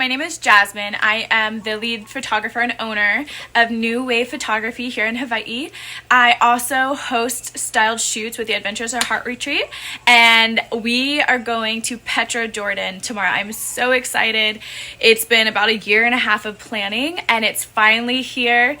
my name is Jasmine. I am the lead photographer and owner of New Wave Photography here in Hawaii. I also host styled shoots with the Adventurous Heart Retreat, and we are going to Petra Jordan tomorrow. I'm so excited. It's been about a year and a half of planning, and it's finally here.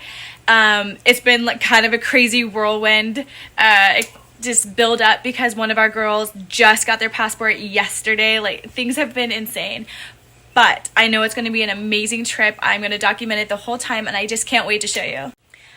It's been like kind of a crazy whirlwind. Just build up because one of our girls just got their passport yesterday. Like, things have been insane. But I know it's going to be an amazing trip. I'm going to document it the whole time, and I just can't wait to show you.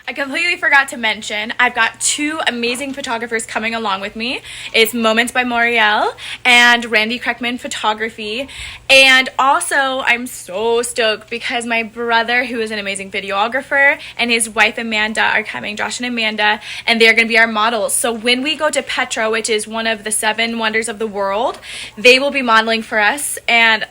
I completely forgot to mention, I've got two amazing photographers coming along with me. It's Moments by Moriel and Randy Kreckman Photography. And also, I'm so stoked because my brother, who is an amazing videographer, and his wife Amanda are coming, Josh and Amanda, and they're going to be our models. So when we go to Petra, which is one of the 7 wonders of the world, they will be modeling for us. And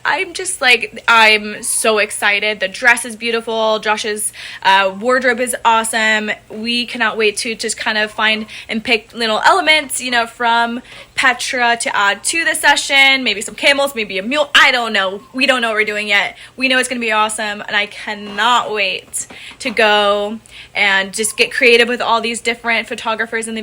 I'm just like, I'm so excited. The dress is beautiful. Josh's wardrobe is awesome. We cannot wait to just kind of find and pick little elements, you know, from Petra to add to the session. Maybe some camels, maybe a mule. I don't know. We don't know what we're doing yet. We know it's going to be awesome, and I cannot wait to go and just get creative with all these different photographers and the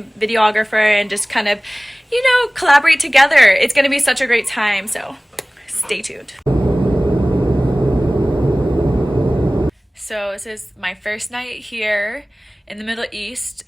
videographer and just kind of, you know, collaborate together. It's going to be such a great time, so stay tuned. So this is my first night here in the Middle East.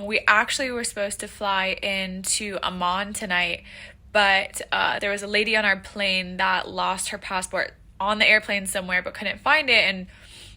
We actually were supposed to fly into Amman tonight, but there was a lady on our plane that lost her passport on the airplane somewhere but couldn't find it, and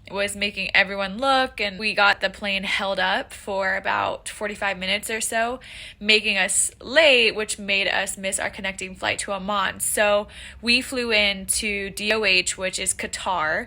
it was making everyone look, and we got the plane held up for about 45 minutes or so, making us late, which made us miss our connecting flight to Amman. So we flew into DOH, which is Qatar.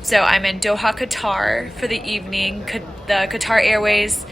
So I'm in Doha, Qatar for the evening. The Qatar Airways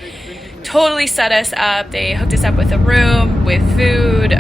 totally set us up. They hooked us up with a room, with food,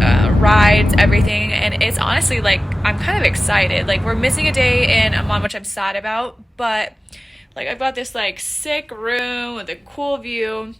rides, everything. And it's honestly like, I'm kind of excited. Like, we're missing a day in Amman, which I'm sad about, but like, I've got this like sick room with a cool view.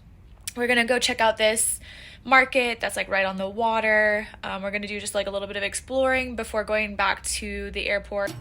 We're gonna go check out this market that's like right on the water. We're gonna do just like a little bit of exploring before going back to the airport.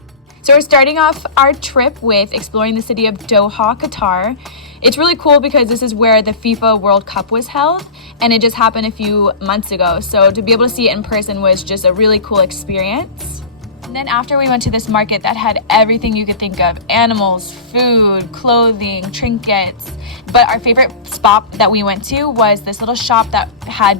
So we're starting off our trip with exploring the city of Doha, Qatar. It's really cool because this is where the FIFA World Cup was held, and it just happened a few months ago. So to be able to see it in person was just a really cool experience. And then after we went to this market that had everything you could think of: animals, food, clothing, trinkets. But our favorite spot that we went to was this little shop that had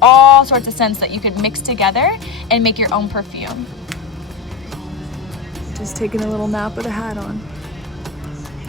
all sorts of scents that you could mix together and make your own perfume. Just taking a little nap with a hat on.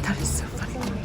That is so funny.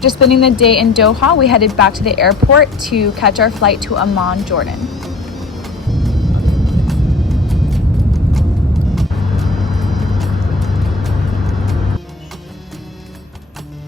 Just spending the day in Doha, we headed back to the airport to catch our flight to Amman, Jordan.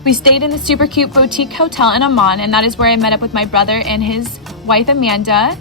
We stayed in the super cute boutique hotel in Amman, and that is where I met up with my brother and his wife Amanda.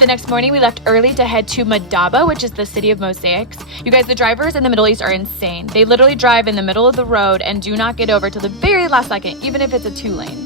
The next morning, we left early to head to Madaba, which is the city of mosaics. You guys, the drivers in the Middle East are insane. They literally drive in the middle of the road and do not get over till the very last second, even if it's a 2-lane.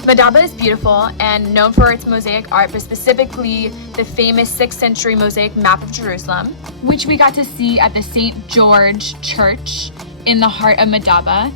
Madaba is beautiful and known for its mosaic art, but specifically the famous 6th century mosaic map of Jerusalem, which we got to see at the St. George Church in the heart of Madaba.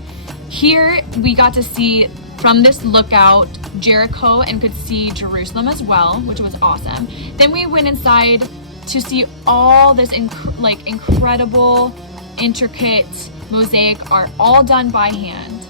Here, we got to see from this lookout Jericho and could see Jerusalem as well, which was awesome. Then we went inside to see all this incredible, intricate mosaic art, all done by hand.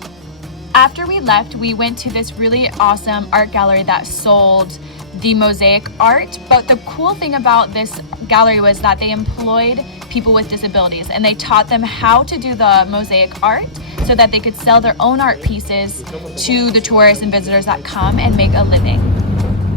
After we left, we went to this really awesome art gallery that sold the mosaic art. But the cool thing about this gallery was that they employed people with disabilities, and they taught them how to do the mosaic art so that they could sell their own art pieces to the tourists and visitors that come and make a living.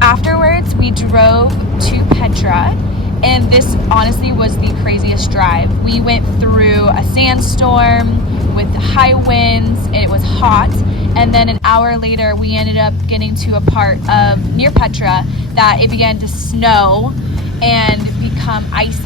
Afterwards, we drove to Petra, and this honestly was the craziest drive. We went through a sandstorm with high winds, and it was hot. And then an hour later, we ended up getting to a part of near Petra that it began to snow and become icy.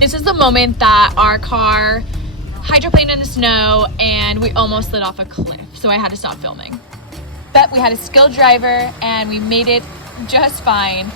This is the moment that our car hydroplaned in the snow and we almost slid off a cliff, so I had to stop filming. But we had a skilled driver and we made it just fine.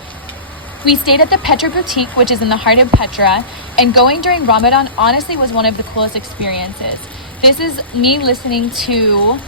We stayed at the Petra Boutique, which is in the heart of Petra, and going during Ramadan honestly was one of the coolest experiences. This is me listening to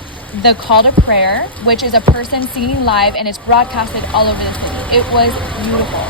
the call to prayer, which is a person singing live and it's broadcasted all over the city. It was beautiful.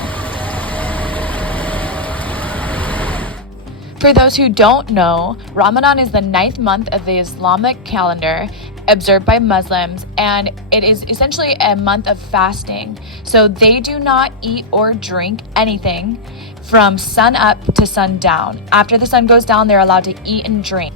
For those who don't know, Ramadan is the 9th month of the Islamic calendar observed by Muslims, and it is essentially a month of fasting. So they do not eat or drink anything from sun up to sundown. After the sun goes down, they're allowed to eat and drink.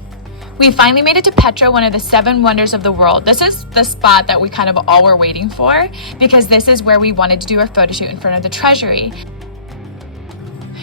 We finally made it to Petra, one of the 7 wonders of the world. This is the spot that we kind of all were waiting for, because this is where we wanted to do our photo shoot in front of the Treasury.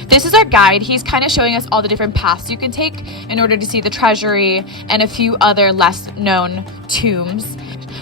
This is our guide. He's kind of showing us all the different paths you can take in order to see the Treasury and a few other less known tombs.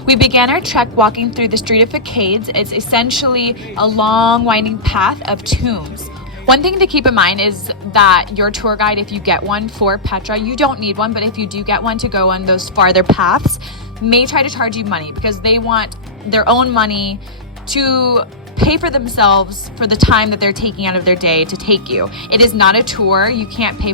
We began our trek walking through the Street of Facades. It's essentially a long winding path of tombs. One thing to keep in mind is that your tour guide, if you get one for Petra, you don't need one, but if you do get one to go on those farther paths, may try to charge you money because they want their own money to pay for themselves for the time that they're taking out of their day to take you. It is not a tour. You can't pay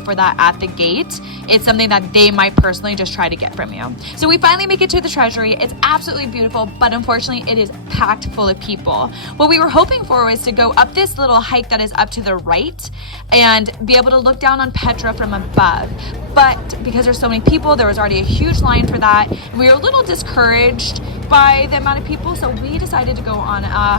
for that at the gate. It's something that they might personally just try to get from you. So we finally make it to the Treasury. It's absolutely beautiful, but unfortunately it is packed full of people. What we were hoping for was to go up this little hike that is up to the right and be able to look down on Petra from above. But because there's so many people, there was already a huge line for that. And we were a little discouraged by the amount of people, so we decided to go on a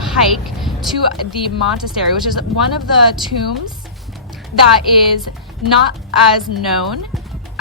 hike to the monastery, which is one of the tombs that is not as known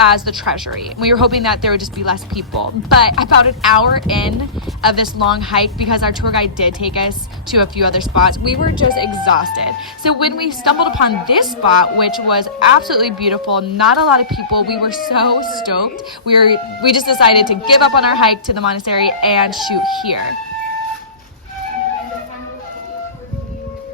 as the Treasury. We were hoping that there would just be less people, but about an hour in of this long hike, because our tour guide did take us to a few other spots, we were just exhausted. So when we stumbled upon this spot, which was absolutely beautiful, not a lot of people, we were so stoked. We just decided to give up on our hike to the monastery and shoot here.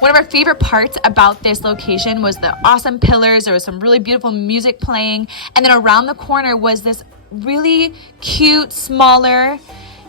One of our favorite parts about this location was the awesome pillars. There was some really beautiful music playing. And then around the corner was this really cute, smaller,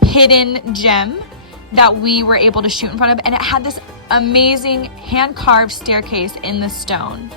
hidden gem that we were able to shoot in front of. And it had this amazing hand-carved staircase in the stone.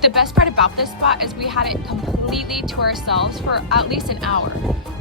The best part about this spot is we had it completely to ourselves for at least an hour.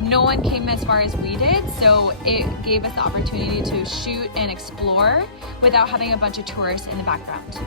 No one came as far as we did, so it gave us the opportunity to shoot and explore without having a bunch of tourists in the background.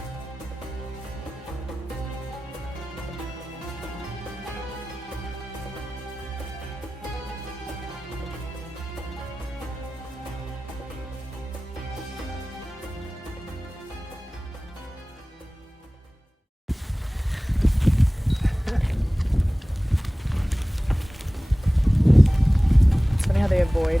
How they avoid.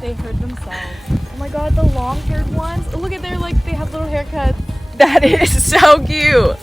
They hurt themselves. Oh my god, the long-haired ones. Oh, look at their, like, they have little haircuts. That is so cute.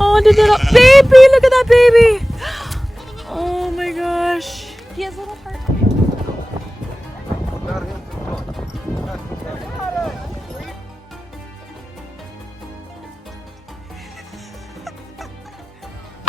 Oh, the little baby, look at that baby. Oh my gosh. He has little heart.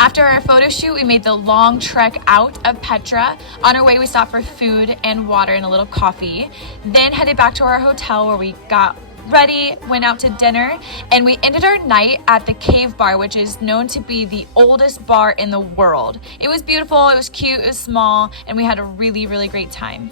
After our photo shoot, we made the long trek out of Petra. On our way, we stopped for food and water and a little coffee. Then headed back to our hotel where we got ready, went out to dinner, and we ended our night at the Cave Bar, which is known to be the oldest bar in the world. It was beautiful, it was cute, it was small, and we had a really, really great time.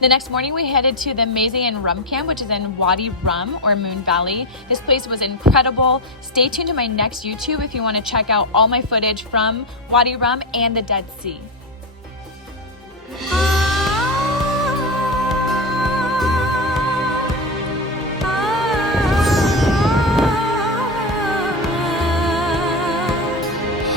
The next morning, we headed to the Meze and Rum Camp, which is in Wadi Rum or Moon Valley. This place was incredible. Stay tuned to my next YouTube if you want to check out all my footage from Wadi Rum and the Dead Sea.